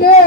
কে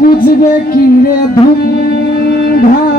বুঝবে কি রে ধুমধাম,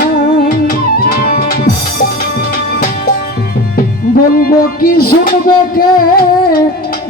বলবো কি শুনবে কে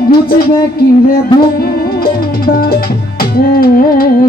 বুঝবে কি রে ধুমধাম।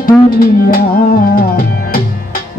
দুনিয়া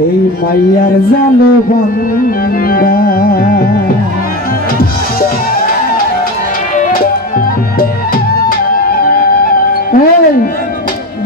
এই মাইয়ার জালে বান্দা। এই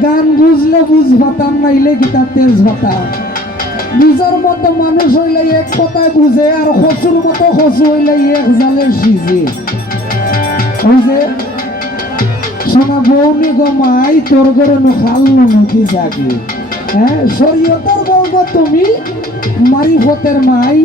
গান বুঝলে বুঝবাতাম, নাইলে গীতা তেজ ভাতাম। নিজের মতো মানুষ হইলে এক কথায় বুঝে, আর খসুর মতো খসু হইলে এক জালে সিজে। ওই যে সোনা বৌনি গো মাই তোর ঘরে খাল্লো নদী জাগি। হ্যাঁ, শরীয়তের বলবো তুমি মারিফতের মাই,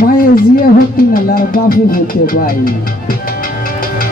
মায়ে জিয়ে হতি নালার বাপে হতে ভাই।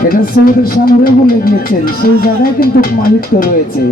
এটা সৈয়দের সামনে বলে গিয়েছেন, সেই জায়গায় কিন্তু মাহিত্য রয়েছে।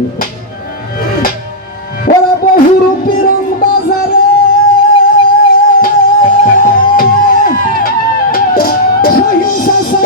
ওরা বহুরূপী রং বাজারে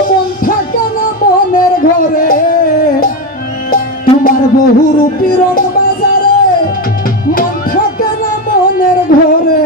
মন থাকে না মনের ঘরে, তোমার বহুরূপী রং বাজারে মন থাকে না মনের ঘরে,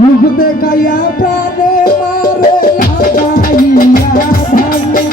রূপ দেখাইয়া প্রাণে মারে লাগাইয়া ভাঙ্গা।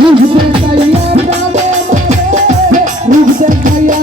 রূপ দেখাইয়া প্রাণে মারে, রূপ দেখাইয়া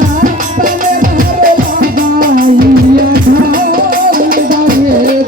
প্রাণে মারে লাগাইয়া ভাঙ্গা।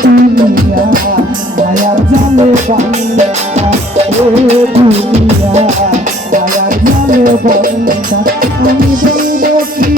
দুনিয়া মায়ার জালে বান্দা, দুনিয়া মায়ার জালে বান্দা। আমি বলবো কি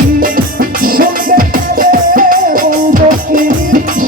শুনবে পাবে, বলবো কি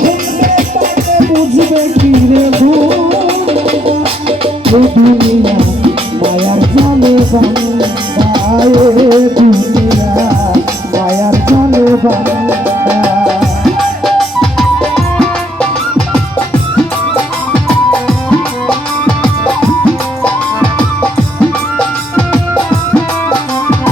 শুনবে পাবে বুঝবে কি রে দুনিয়া মায়ার জালে বান্দা। দুনিয়া মায়ার জালে বান্দা।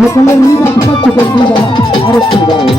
লোকালের রিবা খাচ্ছে তো রিবা আরেকটু গায়ে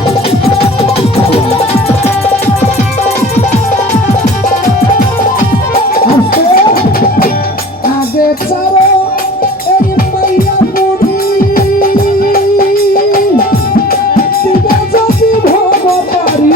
আগে চারো এই মাইয়া মুড়ি দিবে যদি ভব পারি।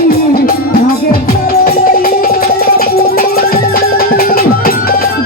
আগে চারো এই মাইয়া মুড়ি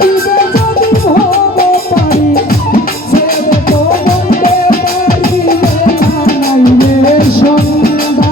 দিবে যদি ভব পারি। ছেড়ে তো বলতে পারি নাইলে সন্ধ্যা।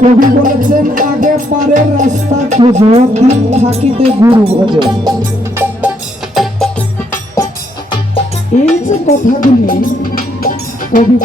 কবি বলেছেন আগে পারে রাস্তা খোঁজ দিন থাকিতে গুরু ভজ। এই যে কথাগুলি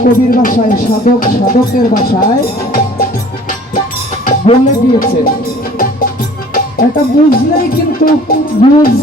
কবির ভাষায়, সাধকের ভাষায় বলে গিয়েছে, এটা বুঝলেই কিন্তু বুঝ,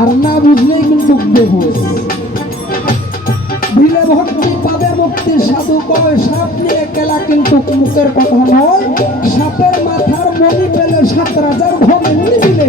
আর না বুঝলেই কিন্তু বেবুঝ। দিলে ভক্তি পাবে মুক্তি, সাধু কবে সাপ নিয়ে কেলা, কিন্তু মুখের কথা নয়। সাপের মাথার মনি পেলে 7 রাজার ঘরে নিবিলে,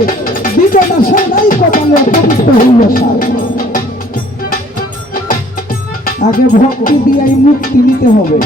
দিবে না সদাই কপালে পবিত্র হইল সাপ। আগে ভক্তি দিয়াই মুক্তি নিতে হবে,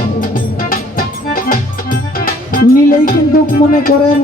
নিলেই কিন্তু মনে করেন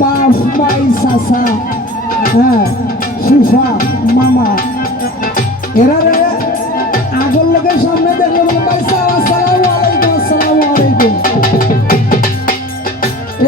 বাপ ভাই চাচা, হ্যাঁ ফুফা মামা, এরা আগর লোকের সামনে দেখলে বলে ভাই আসসালামু আলাইকুম, আসসালামু আলাইকুম।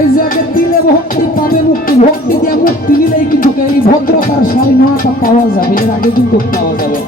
এই জায়গায় দিলে ভক্তি পাবে মুক্তি, ভক্তি দিয়ে মুক্তি নিলেই কিন্তু এই ভদ্রতার শালীনতা পাওয়া যাবে, এর আগে কিন্তু পাওয়া যাবে।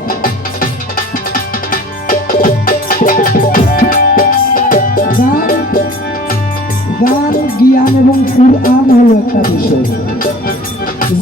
গান, জ্ঞান এবং কুরআন হলো একটা বিষয়।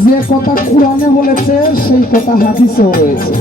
যে কথা কুরআনে বলেছে সেই কথা হাদিসেও রয়েছে।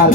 আর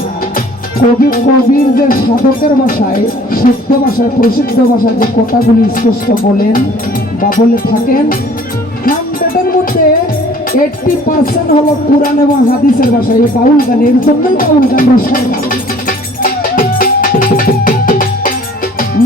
কবির যে সাধকের ভাষায়, শুদ্ধ ভাষায়, প্রসিদ্ধ ভাষায় যে কথাগুলি স্পষ্ট বলেন বা বলে থাকেন, 100-এর মধ্যে 80% হলো কুরআন এবং হাদিসের ভাষায়। এই বাউল গান, এর জন্যই বাউল গান রসায় না,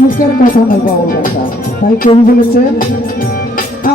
মুখের কথা নয় বাউল গানটা। তাই কবি বলেছেন,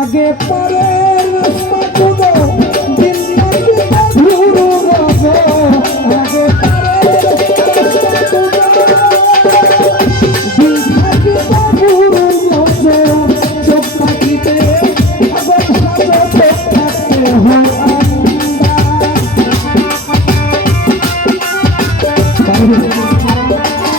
আগে পরে রাস্তা খুঁজো, দিন লাগিতে ঘুরো রব, আগে পরে রাস্তা খুঁজো, দিন থাকিতে ঘুরো রব, চোখ থাকিতে আবার সাজো, চোখ থাকতে হয়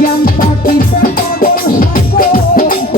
জ্ঞান থাকিতে পাগল সাজো,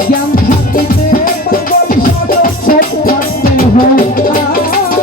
জ্ঞান থাকিতে পাগল সাজো, চোখ থাকতে হয়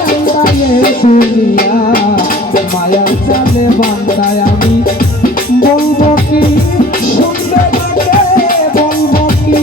আন্দায়ে দুনিয়া, মায়ার জালে বান্দায় আমি বলবো কি শুনবে কে, বলবো কি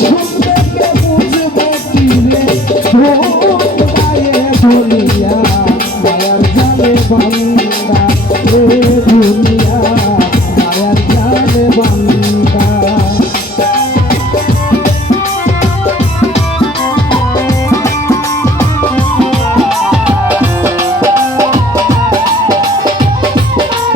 শুনবে কে, বুঝবো কি রে আন্দায়ে দুনিয়া, মায়ার জালে বান্দা রে দুনিয়া, মায়ার জালে বান্দা।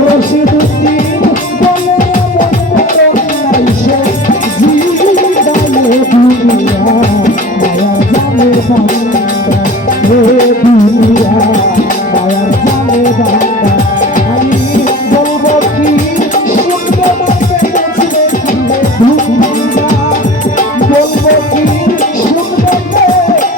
রশিদুদ্দিন বলে নাই সে জিদালে দুনিয়া, মায়ার জালে বান্দা রে দুনিয়া, মায়ার জালে বান্দা। আমি বলবো কি শুনবে মাকে বুঝবে ধুমা, বলবো কি শুনবে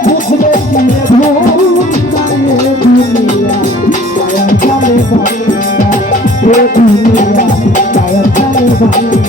বুঝবে কি ধুমা রে দুনিয়া, মায়ার জালে বান্দা রে দুনিয়া, মায়ার জালে বান্দা।